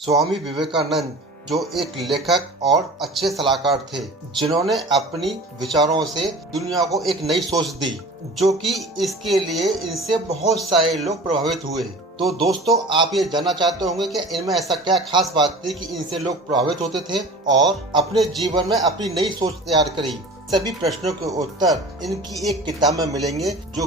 स्वामी विवेकानंद जो एक लेखक और अच्छे सलाहकार थे, जिन्होंने अपनी विचारों से दुनिया को एक नई सोच दी, जो कि इसके लिए इनसे बहुत सारे लोग प्रभावित हुए। तो दोस्तों, आप ये जानना चाहते होंगे कि इनमें ऐसा क्या खास बात थी कि इनसे लोग प्रभावित होते थे और अपने जीवन में अपनी नई सोच तैयार करी। सभी प्रश्नों के उत्तर इनकी एक किताब में मिलेंगे, जो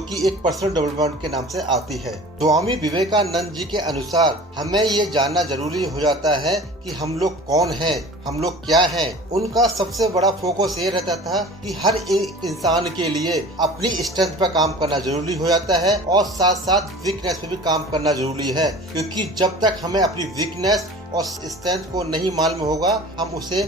कि एक पर्सनल डेवलपमेंट के नाम से आती है। स्वामी विवेकानंद जी के अनुसार हमें ये जानना जरूरी हो जाता है कि हम लोग कौन हैं, हम लोग क्या हैं। उनका सबसे बड़ा फोकस ये रहता था कि हर एक इंसान के लिए अपनी स्ट्रेंथ पर काम करना जरूरी हो जाता है और साथ साथ वीकनेस पे भी काम करना जरूरी है, क्योंकि जब तक हमें अपनी वीकनेस और स्ट्रेंथ को नहीं मालूम होगा, हम उसे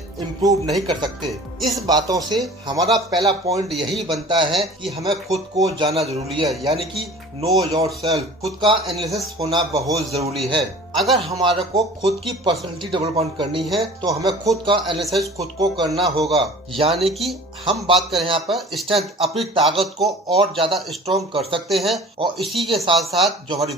इम्प्रूव नहीं कर सकते। इस बातों से हमारा पहला पॉइंट यही बनता है कि हमें खुद को जानना जरूरी है, यानी कि नो योरसेल्फ, खुद का एनालिसिस होना बहुत जरूरी है। अगर हमारे को खुद की पर्सनालिटी डेवलपमेंट करनी है तो हमें खुद का एनालिसिस खुद को करना होगा, यानी कि हम बात करें यहाँ पर स्ट्रेंथ, अपनी ताकत को और ज्यादा स्ट्रॉन्ग कर सकते हैं और इसी के साथ साथ जो हमारी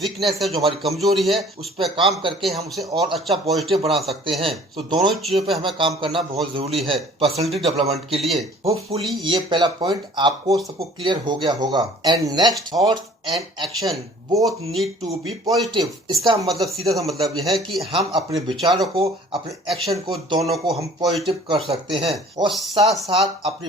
वीकनेस है, जो हमारी कमजोरी है, उस पर काम करके हम उसे और अच्छा पॉजिटिव बना सकते हैं। तो दोनों चीजों पे हमें काम करना बहुत जरूरी है पर्सनालिटी डेवलपमेंट के लिए। होपफुली ये पहला पॉइंट आपको सबको क्लियर हो गया होगा। And next, thoughts and action both need to be positive. इसका मतलब सीधा सा मतलब यह है कि हम अपने विचारों को, अपने एक्शन को, दोनों को हम पॉजिटिव कर सकते हैं और साथ साथ अपनी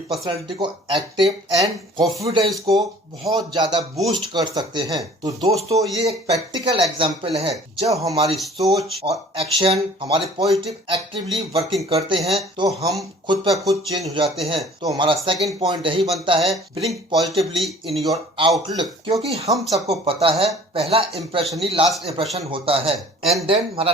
पर्सनालिटी को एक्टिव एंड कॉन्फिडेंस को बहुत ज्यादा बूस्ट कर सकते हैं। तो दोस्तों, ये एक प्रैक्टिकल एग्जांपल है। जब हमारी सोच और एक्शन हमारे पॉजिटिव एक्टिवली वर्किंग करते हैं तो हम खुद पर खुद चेंज हो जाते हैं। तो हमारा सेकंड पॉइंट यही बनता है, bring positively in your outlook, क्योंकि हम सबको पता है पहला इंप्रेशन ही लास्ट इंप्रेशन होता है। एंड देन हमारा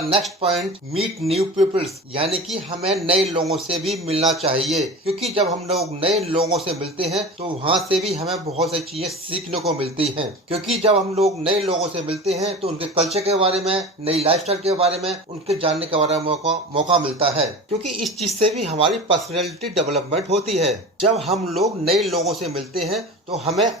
next point, meet new peoples, यानी कि हमें नए लोगों से भी मिलना चाहिए, क्योंकि जब हम लोग नए लोगों से मिलते हैं तो वहां से भी हमें बहुत सारी चीजें सीखने को मिलती हैं। क्योंकि जब हम लोग नए लोगों से मिलते हैं तो उनके कल्चर के बारे में, नई लाइफस्टाइल के बारे में उनके जानने के बारे में मौका मिलता है, क्योंकि इस चीज से भी हमारी पर्सनैलिटी डेवलपमेंट होती है। जब हम लोग नए लोगों से मिलते हैं तो हमें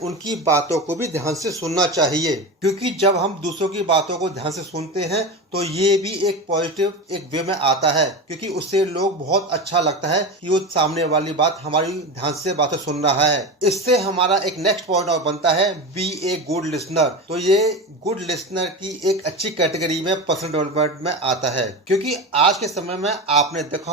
उनकी बातों को भी ध्यान से सुनना चाहिए, क्योंकि जब हम दूसरों की बातों को ध्यान से सुनते हैं तो ये भी एक पॉजिटिव एक वे में आता है, क्योंकि उससे लोग बहुत अच्छा लगता है कि वो सामने वाली बात हमारी ध्यान से बातें सुन रहा है। इससे हमारा एक नेक्स्ट पॉइंट और बनता है, बी ए गुड लिसनर। तो ये गुड लिसनर की एक अच्छी कैटेगरी में पर्सनल डेवलपमेंट में आता है, क्योंकि आज के समय में आपने देखा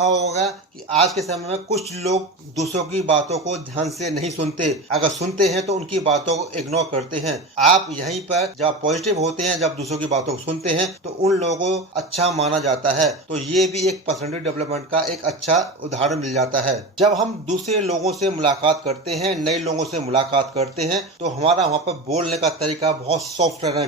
होगा कि आज के समय में कुछ लोग दूसरों की बातों को ध्यान से नहीं सुनते, अगर सुनते हैं तो उनकी बातों को इग्नोर करते हैं। आप यहीं पर जब पॉजिटिव होते हैं, जब दूसरों की बातों को सुनते हैं तो उन लोगों को अच्छा माना जाता है। तो ये भी एक पर्सनालिटी डेवलपमेंट का एक अच्छा उदाहरण मिल जाता है। जब हम दूसरे लोगों से मुलाकात करते हैं, नए लोगों से मुलाकात करते हैं, तो हमारा वहाँ पर बोलने का तरीका बहुत सॉफ्ट रहना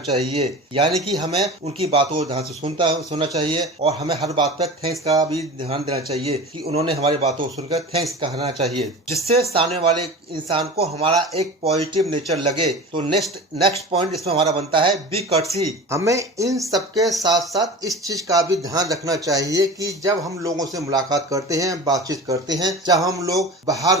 चाहिए, यानी कि हमें उनकी बातों को ध्यान से सुनना चाहिए और हमें हर बात पर थैंक्स का भी ध्यान देना चाहिए कि उन्होंने हमारी बातों को सुनकर थैंक्स कहना चाहिए, जिससे सामने वाले इंसान को हमारा एक पॉजिटिव नेचर लगे। तो नेक्स्ट पॉइंट इसमें हमारा बनता है, बी कर्टसी। हमें इन सबके साथ साथ इस चीज का भी ध्यान रखना चाहिए कि जब हम लोगों से मुलाकात करते हैं, बातचीत करते हैं, जब हम लोग बाहर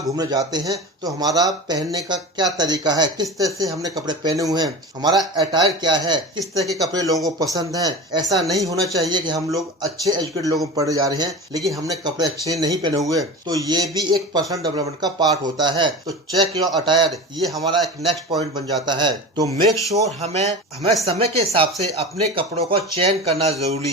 घूमने जाते हैं तो हमारा पहनने का क्या तरीका है, किस तरह से हमने कपड़े पहने हुए हैं, हमारा अटायर क्या है, किस तरह के कपड़े लोगों को पसंद हैं। ऐसा नहीं होना चाहिए कि हम लोग अच्छे एजुकेटेड लोगों पढ़े जा रहे हैं लेकिन हमने कपड़े अच्छे नहीं पहने हुए। तो ये भी एक पर्सनल डेवलपमेंट का पार्ट होता है। तो चेक योर अटायर, ये हमारा एक नेक्स्ट पॉइंट बन जाता है। तो मेक श्योर हमें समय के हिसाब से अपने कपड़ों को चेंज करना जरूरी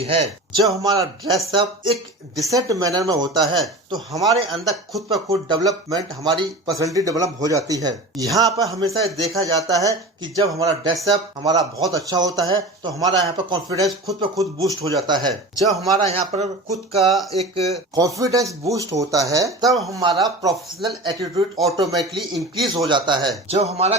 है। जब हमारा ड्रेसअप एक डिसेंट मैनर में होता है तो हमारे अंदर खुद पर खुद डेवलपमेंट, हमारी पर्सनालिटी डेवलप हो जाती है। यहाँ पर हमेशा देखा जाता है कि जब हमारा ड्रेसअप हमारा बहुत अच्छा होता है तो हमारा यहाँ पर कॉन्फिडेंस खुद पर खुद बूस्ट हो जाता है। जब हमारा यहाँ पर खुद का एक कॉन्फिडेंस बूस्ट होता है तब हमारा प्रोफेशनल एटीट्यूड ऑटोमेटिकली इंक्रीज हो जाता है। जब हमारा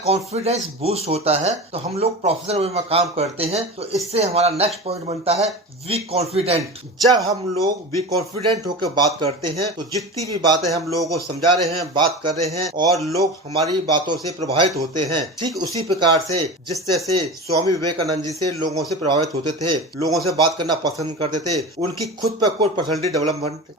कॉन्फिडेंस बूस्ट होता है तो हम लोग प्रोफेशनल वे में काम करते हैं। तो इससे हमारा नेक्स्ट पॉइंट बनता है, वी कॉन्फिडेंट। जब हम लोग वी कॉन्फिडेंट होकर बात करते हैं तो जितनी भी बातें हम लोगों को समझा रहे हैं, बात कर रहे हैं और लोग हमारी बातों से प्रभावित होते हैं। ठीक उसी प्रकार से जिस तरह से स्वामी विवेकानंद जी से लोगों से प्रभावित होते थे, लोगों से बात करना पसंद करते थे, उनकी खुद पर खुद पर्सनालिटी डेवलपमेंट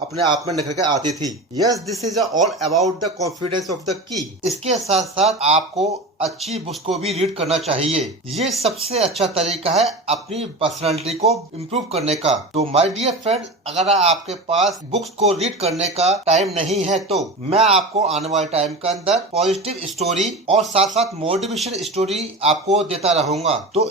अपने आप में निखर के आती थी। Yes, this is all about the confidence of the key. इसके साथ साथ आपको अच्छी बुक्स को भी रीड करना चाहिए। ये सबसे अच्छा तरीका है अपनी पर्सनालिटी को इम्प्रूव करने का। तो माय डियर फ्रेंड, अगर आपके पास बुक्स को रीड करने का टाइम नहीं है तो मैं आपको आने वाले टाइम के अंदर पॉजिटिव स्टोरी और साथ साथ मोटिवेशन स्टोरी आपको देता रहूंगा। तो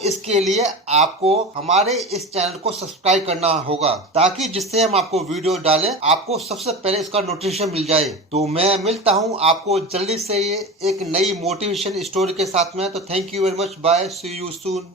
इसके लिए आपको हमारे इस चैनल को सब्सक्राइब करना होगा, ताकि जिससे हम आपको वीडियो डालें आपको सबसे पहले इसका नोटिफिकेशन मिल जाए। तो मैं मिलता हूं आपको जल्दी से एक नई मोटिवेशन स्टोरी के साथ में। तो thank you very much, bye, see you soon.